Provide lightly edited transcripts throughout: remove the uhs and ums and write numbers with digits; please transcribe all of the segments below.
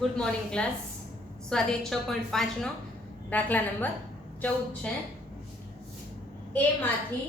Good morning class. સ્વાધ્યાય 6.5 નો દાખલા number 14 છે. એ માંથી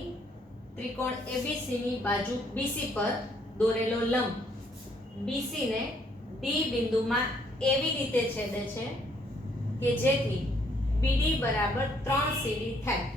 ત્રિકોણ એબીસી ની બાજુ બીસી પર દોરેલો લંબ બીસી ને ડી બિંદુમાં એવી રીતે છેદે છે કે જેથી બીડી બરાબર 3CD થાય.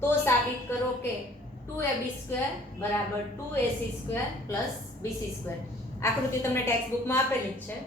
તો સાબિત કરો કે 2AB² બરાબર 2AC² પ્લસ BC². આકૃતિ તમને ટેક્સ્ટ બુકમાં આપેલી જ છે.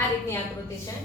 આ રીતની આકૃતિ છે.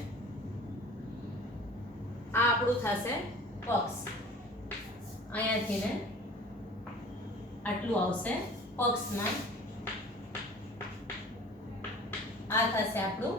આ આપણું થશે પક્ષ. અહીંયાથી ને આટલું આવશે પક્ષમાં. આ થશે આપણું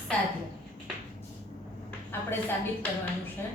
સાધ્ય. આપણે સાબિત કરવાનું છે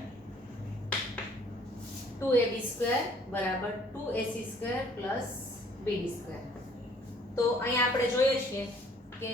2AB² બરાબર 2AC² પ્લસ BD². તો અહીંયા આપણે જોઈએ છીએ કે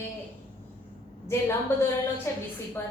જે લંબ દોરેલો છે બીસી પર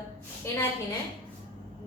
એનાથી ને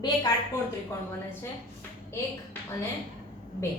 બે કાટકોણ ત્રિકોણ બને છે, 1 અને 2.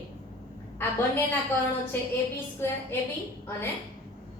આ બંનેના કર્ણો છે AB અને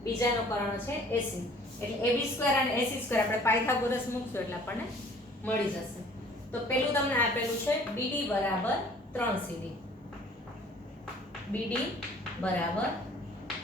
બીજાનો કર્ણ છે AC. એટલે AB² અને AC² આપણે પાયથાગોરસ મૂકશું એટલે આપણને મળી જશે. તો પેલું તમને આપેલું છે BD બરાબર 3CD. BD બરાબર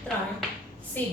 3CD.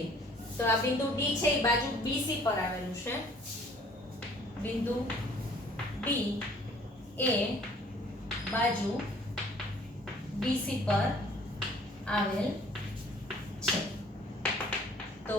તો આ બિંદુ D છે એ બાજુ BC પર આવેલું છે. બિંદુ D એ બાજુ BC પર આવેલ છે. તો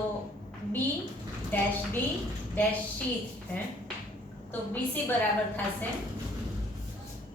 B-D-C છે. તો BC બરાબર થશે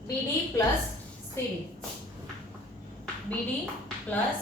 BD plus CD. BD plus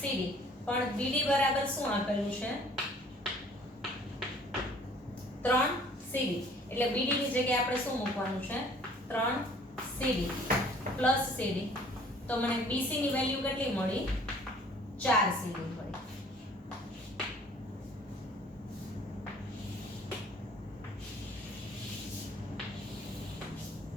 CD. પણ BD બરાબર શું આપેલું છે? 3CD. એટલે BD ની જગ્યાએ આપણે શું મૂકવાનું છે? 3CD plus CD. તો મને BC ની વેલ્યુ કેટલી મળી? 4CD મળી.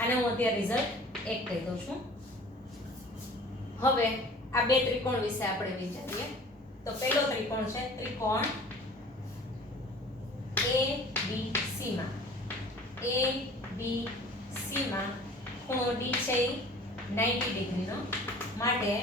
આને હું અત્યારે રિઝલ્ટ 1 કહી દઉં છું. હવે આ બે ત્રિકોણ વિશે આપણે વિચારીએ. તો પહેલો ત્રિકોણ છે ત્રિકોણ ABC માં. ABC માં ખૂણો D છે 90 ડિગ્રીનો. માટે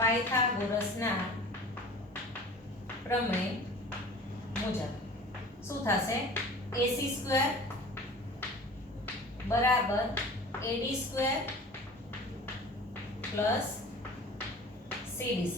પાયથાગોરસના પ્રમેય મુજબ શું થશે? AC² બરાબર AD² પ્લસ CD².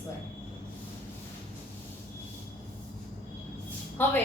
હવે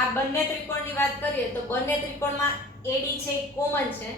આ બંને ત્રિકોણની વાત કરીએ તો બંને ત્રિકોણમાં AD છે એ કોમન છે.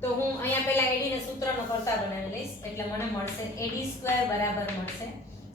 તો હું અહીંયા પહેલા AD ને સૂત્રનો કરતા બનાવી લઈશ. એટલે મને મળશે AD² બરાબર મળશે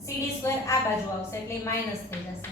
CD² આ બાજુ આવશે એટલે માઈનસ થઈ જશે.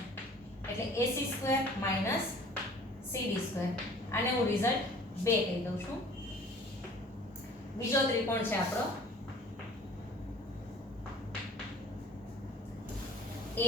એટલે AC² માઈનસ CD². આને હું રિઝલ્ટ 2 કહી દઉં છું. બીજો ત્રિકોણ છે આપણો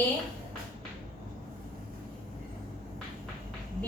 ABB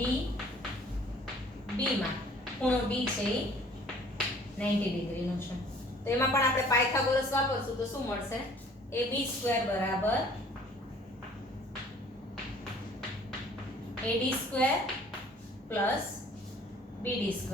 માં ખૂણો D છે એ 90 ડિગ્રીનો છે. તો એમાં પણ આપણે પાયથાગોરસ વાપરશું તો શું મળશે? AB² બરાબર AD² પ્લસ BD².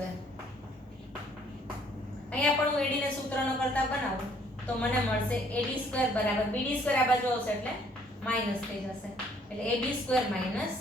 અહીંયા પણ હું AD ને સૂત્રનો કરતા બનાવું તો મને મળશે AD² બરાબર BD² આ બાજુ આવશે એટલે માઈનસ થઈ જશે. એટલે AB² માઈનસ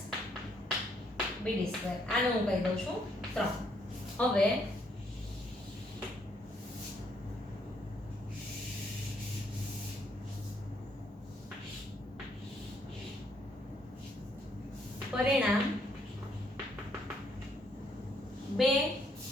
BD². આને હું કહી દઉં છું 3. હવે પરિણામ 2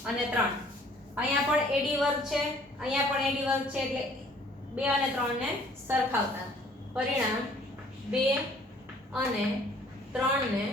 અને 3. અહીંયા પણ AD વર્ગ છે, અહીંયા પણ AD વર્ગ છે. એટલે 2 અને 3 ને સરખાવતા પરિણામ 2 અને 3 ને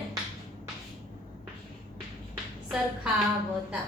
સરખાવતા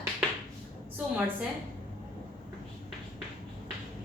શું મળશે?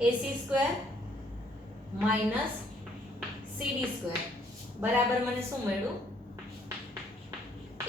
AC² માઈનસ CD² બરાબર મને શું મળ્યું?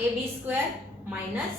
AB² minus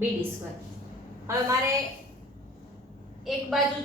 BD². હવે મારે એક બાજુ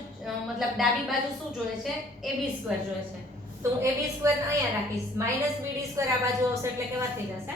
મતલબ ડાબી બાજુ શું જોઈએ છે ab² જોઈએ છે તો હું ab² અહીંયા રાખીશ -bd² આ બાજુ આવશે એટલે કેવા થઈ જશે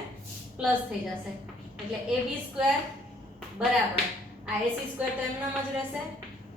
પ્લસ થઈ જશે એટલે ab² બરાબર આ ac² તો એમનામ જ રહેશે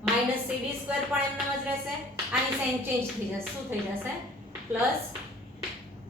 -cd² પણ એમનામ જ રહેશે આની સાઇન ચેન્જ થઈ જશે શું થઈ જશે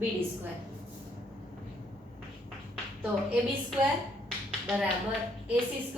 +bd² તો ab² બરાબર ac²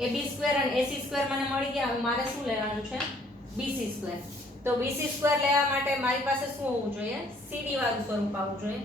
ab² અને ac² મને મળી ગયા હવે મારે શું લેવાનું છે bc² તો bc² લેવા માટે મારી પાસે શું હોવું જોઈએ cd વાળું સ્વરૂપ આવવું જોઈએ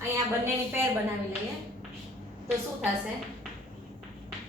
અહીંયા બંનેની પેર બનાવી લઈએ તો શું થશે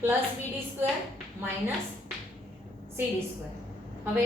+bd² -cd². હવે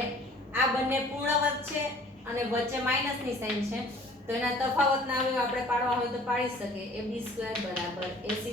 આ બંને પૂર્ણવર્ગ છે અને વચ્ચે માઈનસની સાઇન છે તો એના તફાવતના અવયવ આપણે પાડવા હોય તો પાડી શકીએ ab² બરાબર ac²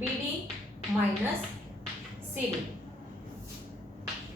+bd - cd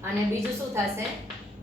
અને બીજું શું થશે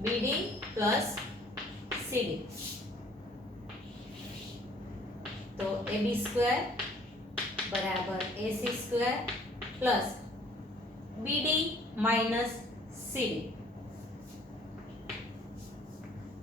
bd + cd તો ab² બરાબર ac² +bd - cd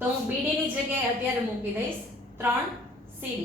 તો હું bd ની જગ્યાએ અત્યારે મૂકી દઈશ 3cd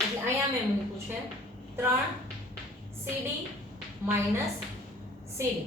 એટલે અહીંયા મેં મૂક્યું છે 3cd - cd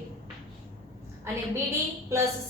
અને bd +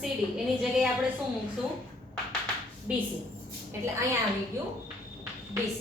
cd એની જગ્યાએ આપણે શું મૂકશું bc એટલે અહીંયા આવી ગયું bc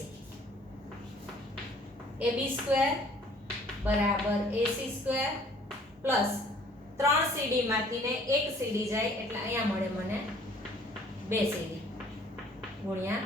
ab² બરાબર ac² +3cd માંથી ને 1cd જાય એટલે અહીંયા મળે મને 2cd ગુણ્યા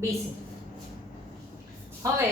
bc હવે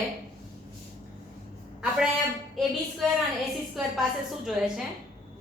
આપણે અહીંયા ab² અને ac² પાસે શું જોઈએ છે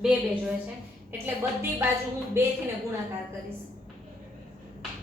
2 જોઈએ છે એટલે બધી બાજુ હું 2 થી ને ગુણાકાર કરીશ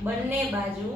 બંને બાજુ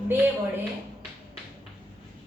2 વડે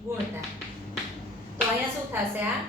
ગુણતા તો અહીંયા શું થશે આ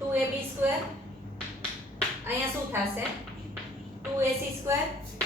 2ab² અહીંયા શું થશે 2ac²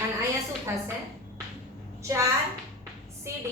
અને અહીંયા શું થશે 4cd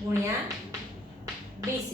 ગુણ્યા bc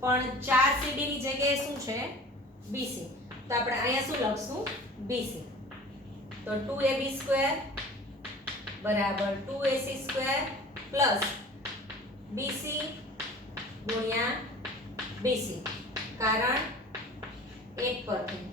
પણ 4cd ની જગ્યાએ શું છે bc તો આપણે અહીંયા શું લખશું bc તો 2ab² બરાબર 2ac² +bc ગુણ્યા bc કારણ 1 પરથી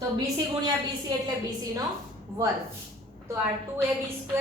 તો bc ગુણ્યા bc એટલે bc નો વર્ગ તો આ 2ab²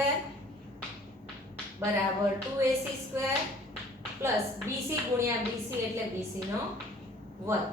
બરાબર 2ac² +bc ગુણ્યા bc એટલે bc નો વર્ગ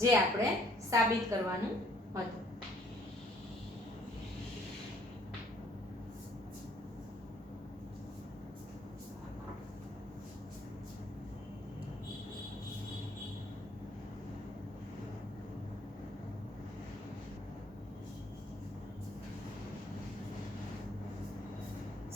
જે આપણે સાબિત કરવાનું હતું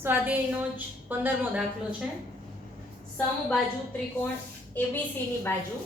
સ્વાધ્યાયનો જ 15મો દાખલો છે સમબાજુ ત્રિકોણ ABC ની બાજુ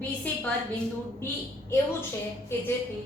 BC પર બિંદુ D એવું છે કે જેથી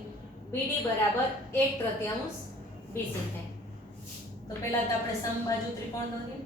BD બરાબર 1/3 BC થાય તો પહેલા તો આપણે સમબાજુ ત્રિકોણ દોરીએ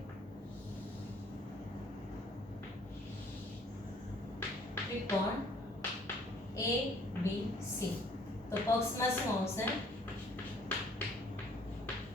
ત્રિકોણ ABC તો પક્ષમાં શું આવશે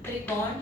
ત્રિકોણ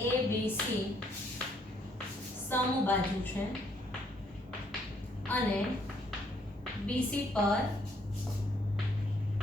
ABC સમબાજુ છે અને BC પર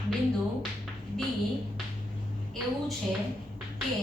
બિંદુ D એવું છે કે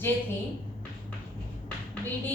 જેથી BD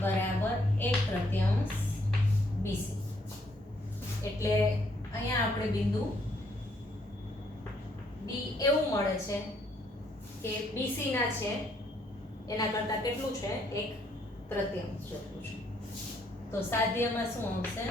બરાબર 1/3 BC એટલે અહીંયા આપણે બિંદુ D એવું મળે છે કે BC ના છે એના કરતા કેટલું છે 1/3 જેટલું છે તો સાધ્યમાં શું આવશે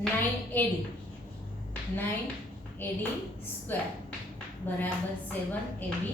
9AD 9AD² બરાબર 7AB²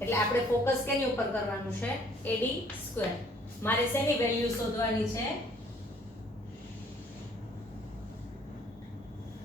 એટલે આપણે ફોકસ કેની ઉપર કરવાનું છે AD² મારે શેની વેલ્યુ શોધવાની છે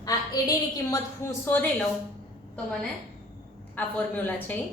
આ AD ની કિંમત હું શોધી લઉં તો મને આ ફોર્મ્યુલા છે એ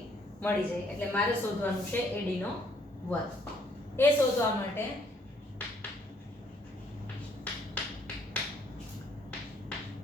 મળી જાય એટલે મારે શોધવાનું છે AD નો વર્ગ એ શોધવા માટે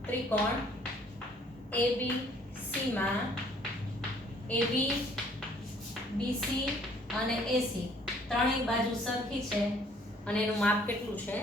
ત્રિકોણ ABC માં AB BC અને AC ત્રણેય બાજુ સરખી છે અને એનું માપ કેટલું છે a,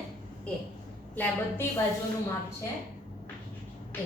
એટલે આ બધી બાજુનું માપ છે a.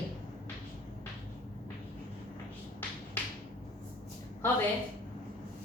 હવે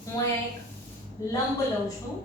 હું અહીંયા એક લંબ લઉં છું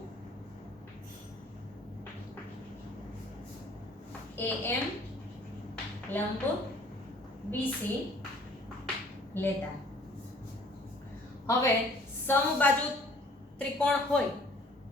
AM લંબ BC લેતા. હવે સમબાજુ ત્રિકોણ હોય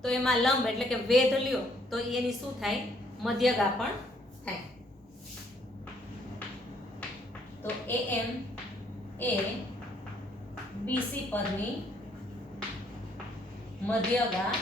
તો એમાં લંબ એટલે કે વેધ લ્યો તો એની શું થાય? મધ્યગા પણ થાય. તો AM એ BC પરની મધ્યગા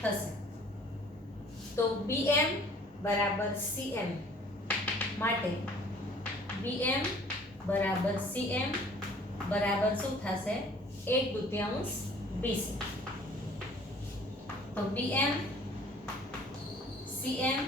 થશે. તો BM બરાબર CM માટે BM બરાબર CM બરાબર શું થશે? 1/2 BC. તો BM CM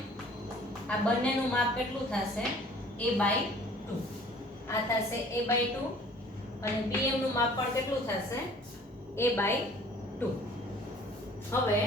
આ બંનેનું માપ કેટલું થશે? a/2. આ થશે a/2 અને BM નું માપ પણ કેટલું થશે? a/2. હવે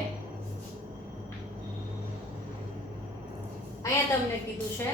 અહીંયા તમને કીધું છે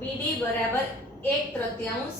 BD બરાબર 1/3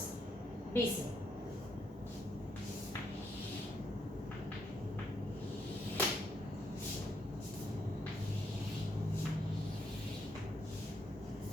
BC.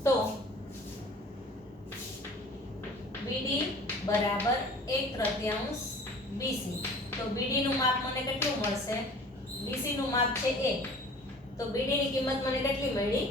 તો BD બરાબર 1/3 BC. તો BD નું માપ મને કેટલું મળશે? BC નું માપ છે a. તો BD ની કિંમત મને કેટલી મળી?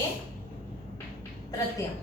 a/3.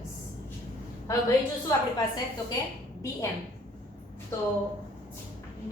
હવે બીજું શું આપણી પાસે? તો કે DM. તો B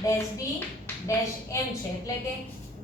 dash D dash M છે એટલે કે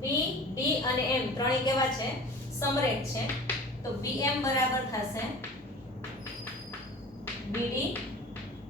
B D અને M ત્રણેય કેવા છે? સમરેખ છે. તો BM બરાબર થશે BD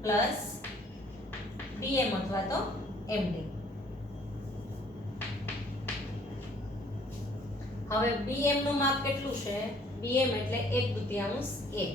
પ્લસ DM અથવા તો MD. હવે BM નું માપ કેટલું છે? BM એટલે 1/2 a.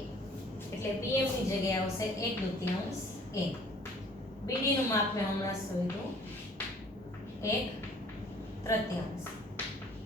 એટલે BM ની જગ્યાએ આવશે 1/2 a. BD નું માપ મેં હમણાં શોધ્યું 1/3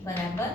બરાબર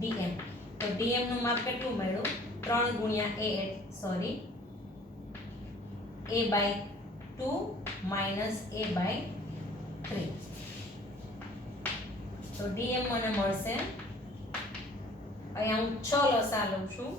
DM. તો DM નું માપ કેટલું મળ્યું? 3 ગુણ્યા a sorry a/2 minus a/3. તો DM મને મળશે, અહીંયા હું 6 લસા લઉં છું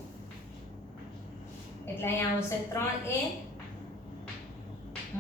એટલે અહીંયા આવશે 3a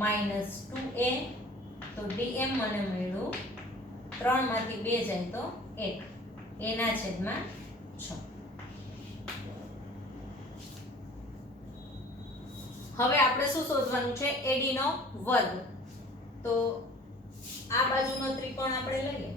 માઈનસ 2a. તો DM મને મળ્યું 3 માંથી 2 જાય તો 1 એના છેદમાં 6. હવે આપણે શું શોધવાનું છે? AD નો વર્ગ. તો આ બાજુનો ત્રિકોણ આપણે લઈએ.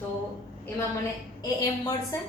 તો એમાં મને AM મળશે.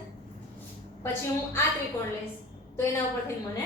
પછી હું આ ત્રિકોણ લઈશ તો એના ઉપરથી મને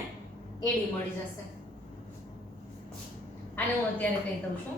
AD મળી જશે. આને હું અત્યારે કહી દઉં છું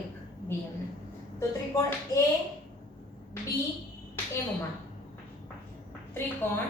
1 DM ને. તો ત્રિકોણ ABM માં ત્રિકોણ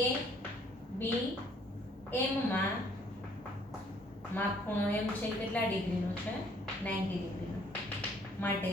ABM માં માપ ખૂણો M છે કેટલા ડિગ્રીનો છે? 90 ડિગ્રીનો. માટે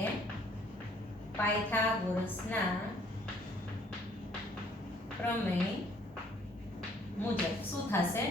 પાયથાગોરસના પ્રમેય મુજબ શું થશે?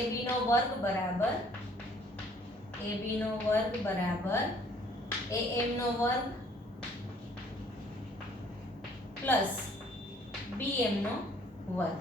AB નો વર્ગ બરાબર AM નો વર્ગ પ્લસ BM નો વર્ગ.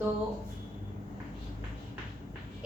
તો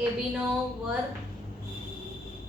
AB નો વર્ગ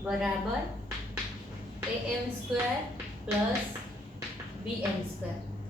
બરાબર AM² પ્લસ BM².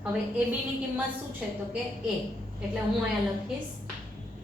હવે AB ની કિંમત શું છે? તો કે a. એટલે હું અહીંયા લખીશ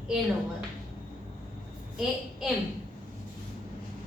a નો વર્ગ. AM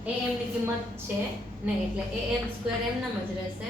ની કિંમત છે નહીં એટલે AM² એમ નામ જ રહેશે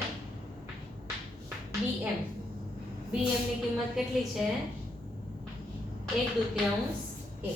bm bm ની કિંમત કેટલી છે 1/2 a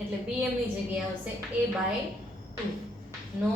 એટલે bm ની જગ્યાએ આવશે a/2 નો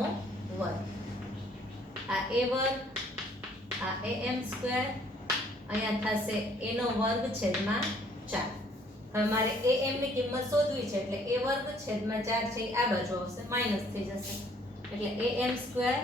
વર્ગ આ a વર્ગ આ am સ્ક્વેર અહીંયા થશે a નો વર્ગ છેદમાં 4 હવે મારે am ની કિંમત શોધવી છે એટલે a વર્ગ છેદમાં 4 છે આ બાજુ આવશે માઈનસ થઈ જશે એટલે am સ્ક્વેર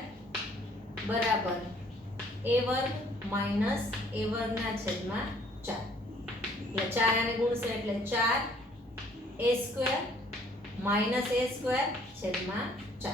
બરાબર a વર્ગ માઈનસ a વર્ગના છેદમાં 4 એટલે 4 આને ગુણશે એટલે 4 a square minus a square છેદમાં 4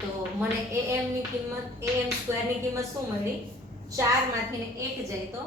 તો મને am ની કિંમત am સ્ક્વેર ની કિંમત શું મળી 4 માંથી 1 જાય તો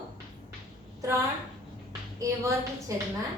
3 a વર્ગ છેદમાં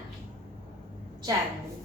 4 મળી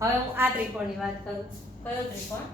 હવે હું આ ત્રિકોણની વાત કરું કયો ત્રિકોણ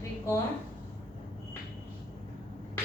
ત્રિકોણ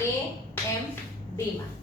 AMD માં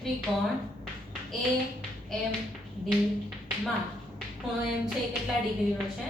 ત્રિકોણ AMD માં ખૂણો m છે એ કેટલા ડિગ્રીનો છે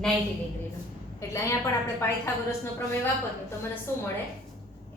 90 ડિગ્રીનો એટલે અહીંયા પણ આપણે પાયથાગોરસનો પ્રમેય વાપરીએ તો મને શું મળે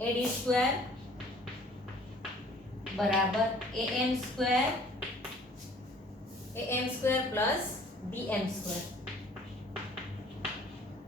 AD સ્ક્વેર બરાબર AM square plus BM square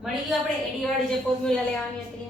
મળી ગયું આપણે AD વાળી જે ફોર્મ્યુલા લેવાની હતી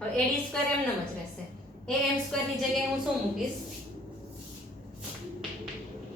હવે AD સ્ક્વેર એમનેમ જ રહેશે AM સ્ક્વેર ની જગ્યાએ હું શું મૂકીશ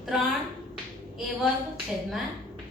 3 a વર્ગ છેદમાં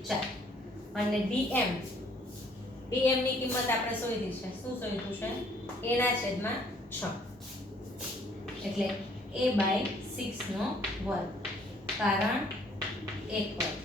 4 અને dm ની કિંમત આપણે શોધી છે શું શોધ્યું છે a ના છેદમાં 6 એટલે a/6 નો વર્ગ કારણ 1 વર્ગ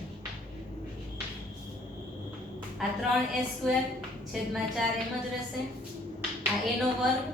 આ 3a સ્ક્વેર છેદમાં 4 એમ જ રહેશે આ a નો વર્ગ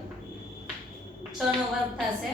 6 નો વર્ગ થશે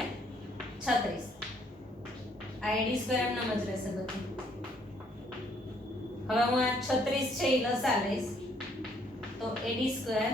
36 આ AD સ્ક્વેર એમનેમ જ રહેશે બધું હવે હું આ 36 છે એ લસા લઈશ તો AD સ્ક્વેર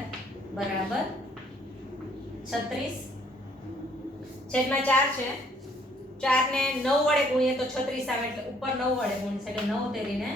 બરાબર 36 છેદમાં 4 છે 4 ને 9 વડે ગુણીએ તો 36 આવે એટલે ઉપર 9 વડે ગુણીશ એટલે 9 તેરીને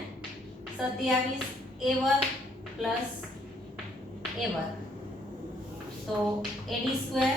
27 a વર્ગ પ્લસ a વર્ગ તો AD સ્ક્વેર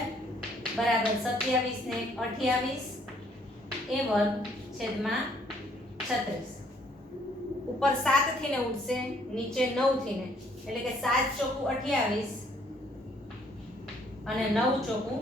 બરાબર 27 ને 28 a વર્ગ છેદમાં 36 ઉપર 7 થી ને ઉડશે નીચે 9 થી ને એટલે કે 7 ચોકુ 28 અને 9 ચોકુ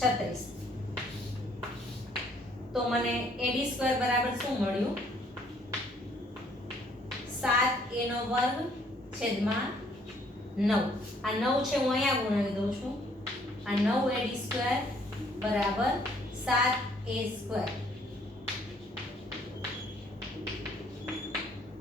36 તો મને AD સ્ક્વેર બરાબર શું મળ્યું 7a નો વર્ગ છેદમાં 9 આ 9 છે હું અહીંયા ગુણાવી દઉં છું આ 9 AD સ્ક્વેર બરાબર 7a સ્ક્વેર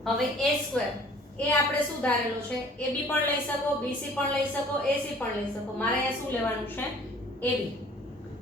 હવે a સ્ક્વેર એ આપણે શું ધારેલો છે AB પણ લઈ શકો BC પણ લઈ શકો AC પણ લઈ શકો મારે અહીંયા શું લેવાનું છે AB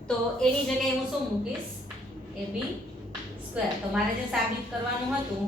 તો a ની જગ્યાએ હું શું મૂકીશ AB સ્ક્વેર તો મારે જે સાબિત કરવાનું હતું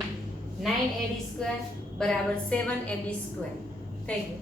9AD સ્ક્વેર બરાબર 7AB સ્ક્વેર થઈ ગયું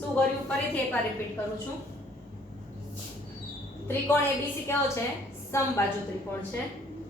શું કર્યું ફરીથી એકવાર રિપીટ કરું છું ત્રિકોણ ABC કેવો છે સમબાજુ ત્રિકોણ છે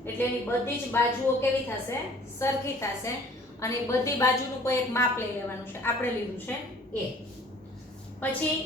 એટલે એની બધી જ બાજુઓ કેવી થશે સરખી થશે અને બધી બાજુનું કોઈ એક માપ લઈ લેવાનું છે આપણે લીધું છે A પછી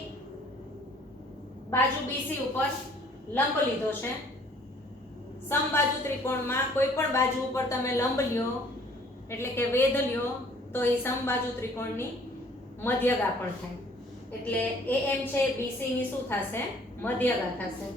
બાજુ BC ઉપર લંબ લીધો છે સમબાજુ ત્રિકોણમાં કોઈ પણ બાજુ ઉપર તમે લંબ લ્યો એટલે કે વેધ લ્યો તો એ સમબાજુ ત્રિકોણની મધ્યગા પણ થાય એટલે AM છે BC ની શું થશે મધ્યગા થશે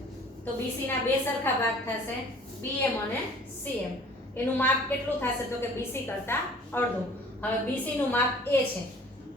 તો BC ના બે સરખા ભાગ થશે BM અને CM એનું માપ કેટલું થશે તો કે BC કરતા અડધું હવે BC નું માપ A છે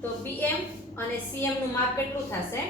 તો BM અને CM નું માપ કેટલું થશે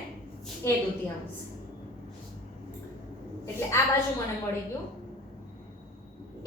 A દુત્યાંશ એટલે આ બાજુ મને મળી ગયું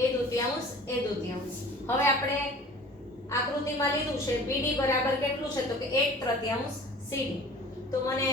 A દુત્યાંશ હવે આપણે આકૃતિમાં લીધું છે BD બરાબર કેટલું છે તો કે 1/3 CD તો મને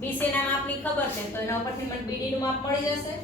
BC ના માપની ખબર છે તો એના ઉપરથી મને BD નું માપ મળી જશે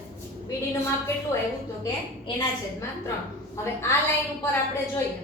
BD નું માપ કેટલું આવ્યું તો કે a ના છેદમાં 3 હવે આ લાઈન ઉપર આપણે જોઈએ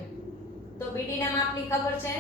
તો BD ના માપની ખબર છે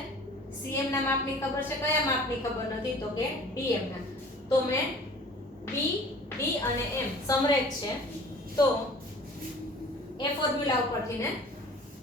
CM ના માપની ખબર છે કયા માપની ખબર નથી તો કે DM ના તો મેં B D અને M સમરેખ છે તો એ ફોર્મ્યુલા ઉપરથી ને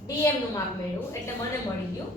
dm નું માપ મેળવ્યું એટલે મને મળી ગયું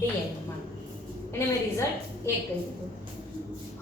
dm નું માપ. એને મેં રિઝલ્ટ 1 કહી દીધું.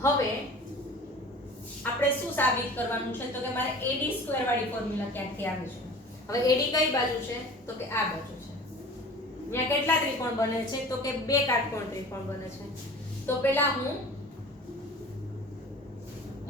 હવે આપણે શું સાબિત કરવાનું છે તો કે મારે AD² વાળી ફોર્મ્યુલા ક્યાંથી આવે છે. હવે AD કઈ બાજુ છે તો કે આ બાજુ છે. ત્યાં કેટલા ત્રિકોણ બને છે તો કે બે કાટકોણ ત્રિકોણ બને છે. તો પહેલા હું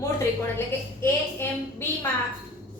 મૂળ ત્રિકોણ એટલે કે AMB માં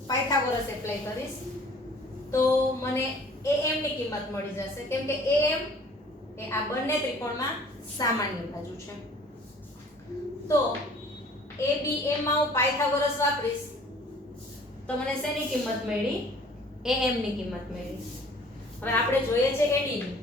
પાયથાગોરસ એપ્લાય કરીશ તો મને AM ની કિંમત મળી જશે કેમ કે AM એ આ બંને ત્રિકોણમાં સામાન્ય બાજુ છે. તો ABM માં હું પાયથાગોરસ વાપરીશ તો મને શેની કિંમત મળી AM ની કિંમત મળી. હવે આપણે જોઈએ છે AD ની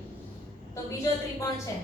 તો બીજો ત્રિકોણ છે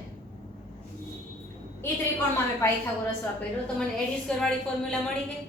એ ત્રિકોણમાં મેં પાયથાગોરસ વાપર્યો તો મને AD² વાળી ફોર્મ્યુલા મળી ગઈ.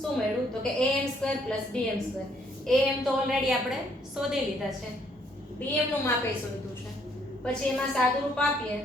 શું મળ્યું તો કે AM² + BM². AM તો ઓલરેડી આપણે શોધી લીધા છે, BM નું માપ એ શોધ્યું છે. પછી એમાં સાદુરૂપ આપીએ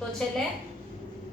તો છેલ્લે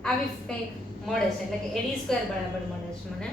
આવી કંઈક મળે છે એટલે કે AD² બરાબર મળે છે મને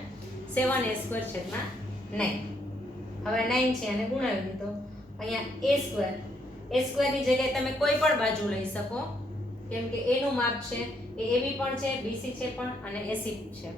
7a²/9. હવે 9 છે અને ગુણાવી દીધો. અહીંયા a² ની જગ્યાએ તમે કોઈ પણ બાજુ લઈ શકો કેમ કે a નું માપ છે એ AB પણ છે, BC છે પણ અને AC છે.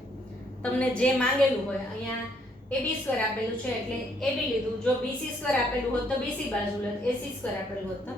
તમને જે માંગેલું હોય અહીંયા AB² આપેલું છે એટલે AB લીધું. જો BC² આપેલું હોત તો BC બાજુ લેત, AC² આપેલું હોત તો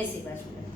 AC બાજુ લેત.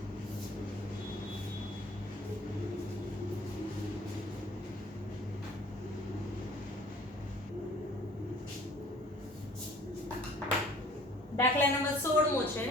દાખલા નંબર 16મો છે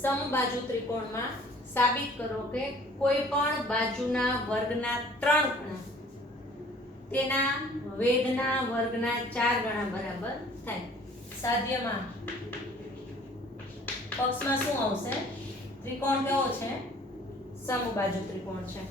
સમબાજુ ત્રિકોણમાં સાબિત કરો કે કોઈ પણ બાજુના વર્ગના 3 ગણા તેના વેધના વર્ગના 4 ગણા બરાબર થાય. સાધ્યમાં પક્ષમાં શું આવશે? ત્રિકોણ કેવો છે? સમબાજુ ત્રિકોણ છે.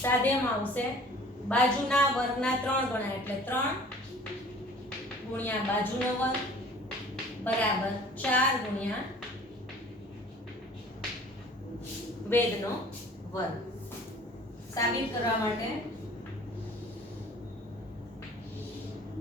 સાધ્યમાં આવશે બાજુના વર્ગના 3 ગણા એટલે 3 ગુણ્યા બાજુનો વર્ગ બરાબર 4 ગુણ્યા વેધનો વર્ગ. સાબિત કરવા માટે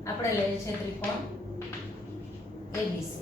આપણે લઈએ છીએ ત્રિકોણ ABC.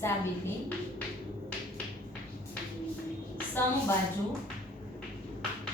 સાબિતી સમબાજુ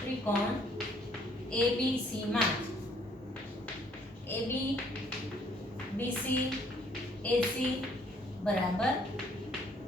ત્રિકોણ ABC માં AB BC AC બરાબર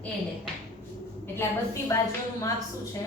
A લેતા એટલે આ બધી બાજુઓનું માપ શું છે?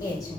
A છે.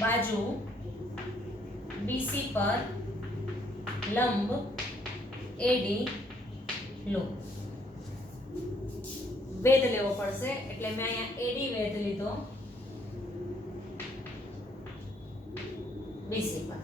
બાજુ BC પર લંબ AD લો. વેધ લેવો પડશે એટલે મેં અહીંયા AD વેધ લીધો BC પર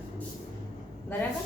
બરાબર.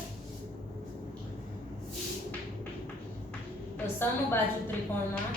તો સમબાજુ ત્રિકોણમાં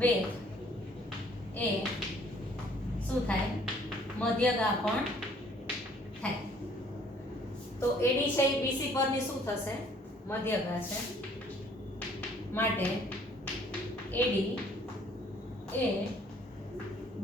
વેધ એ શું થાય? મધ્યગા પણ થાય. તો AD છે એ BC પરની શું થશે? મધ્યગા છે. માટે AD એ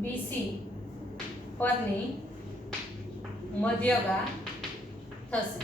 BC પરની મધ્યગા થશે.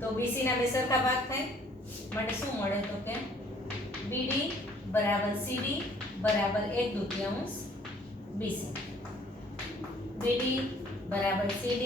તો BC ના બે સરખા ભાગ થાય માટે શું મળે તો કે BD બરાબર CD બરાબર 1/2 BC. BD બરાબર CD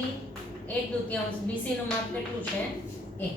1/2 BC નું માપ કેટલું છે? A.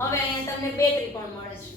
હવે અહીંયા તમને બે ત્રિકોણ મળે છે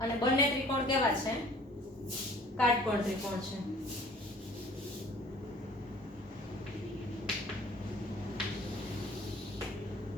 અને બંને ત્રિકોણ કેવા છે? કાટકોણ ત્રિકોણ છે.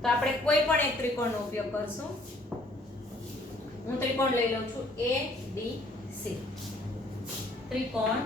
તો આપણે કોઈ પણ એક ત્રિકોણનો ઉપયોગ કરશું. હું ત્રિકોણ લઈ લઉં છું ADC. ત્રિકોણ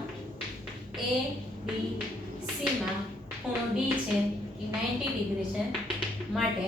ADC માં ખૂણો D છે એ 90 ડિગ્રી છે માટે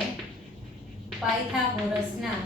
પાયથાગોરસના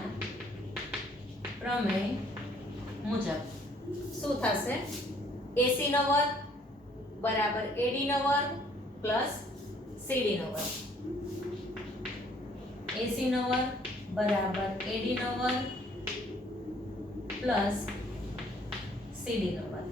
પ્રમેય મુજબ શું થશે? AC નો વર્ગ બરાબર AD નો વર્ગ પ્લસ CD નો વર્ગ. AC નો વર્ગ બરાબર AD નો વર્ગ પ્લસ CD નો વર્ગ.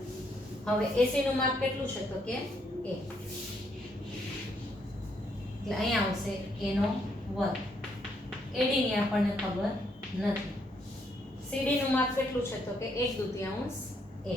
હવે AC નું માપ કેટલું છે તો કે a, એટલે અહીંયા આવશે a નો વર્ગ. AD ની આપણને ખબર નથી. CD નું માપ કેટલું છે તો કે 1/2 a,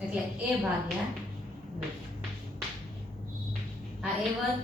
એટલે a ભાગ્યા 2. આ a વર્ગ,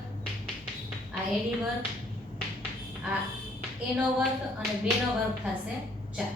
આ AD વર્ગ, આ a નો વર્ગ અને 2 નો વર્ગ થશે 4.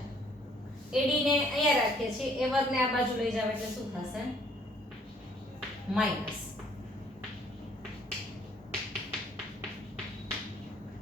AD ને અહીંયા રાખીએ છીએ, a વર્ગને આ બાજુ લઈ જાવ એટલે શું થશે માઈનસ.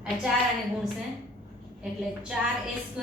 આ 4 આને ગુણશે એટલે 4a²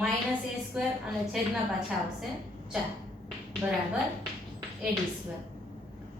માઈનસ a² અને છેદમાં પાછા આવશે 4 બરાબર AD².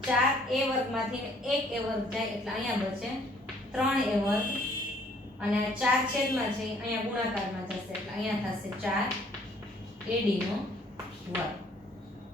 4a વર્ગમાંથી 1a વર્ગ જાય એટલે અહીંયા બચે 3a વર્ગ અને આ 4 છેદમાં છે અહીંયા ગુણાકારમાં જશે એટલે અહીંયા થશે 4 AD નો વર્ગ.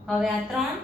હવે આ 3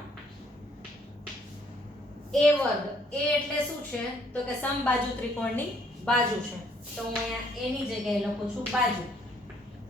a વર્ગ, a એટલે શું છે તો કે સમબાજુ ત્રિકોણની બાજુ છે, તો હું અહીંયા a ની જગ્યાએ લખું છું બાજુ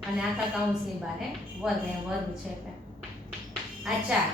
અને આખા કૌંસની બહાર વર્ગ, અહીંયા વર્ગ છે એટલે આ 4.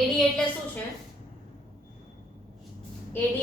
AD એટલે શું છે? AD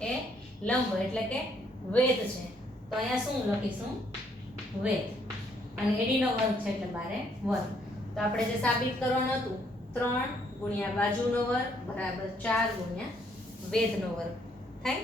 એ લંબ એટલે કે વેધ છે, તો અહીંયા શું લખીશું વેધ, અને AD નો વર્ગ છે એટલે બારે વર્ગ. તો આપણે જે સાબિત કરવાનું હતું 3 ગુણ્યા બાજુનો વર્ગ બરાબર 4 ગુણ્યા વેધનો વર્ગ થાય.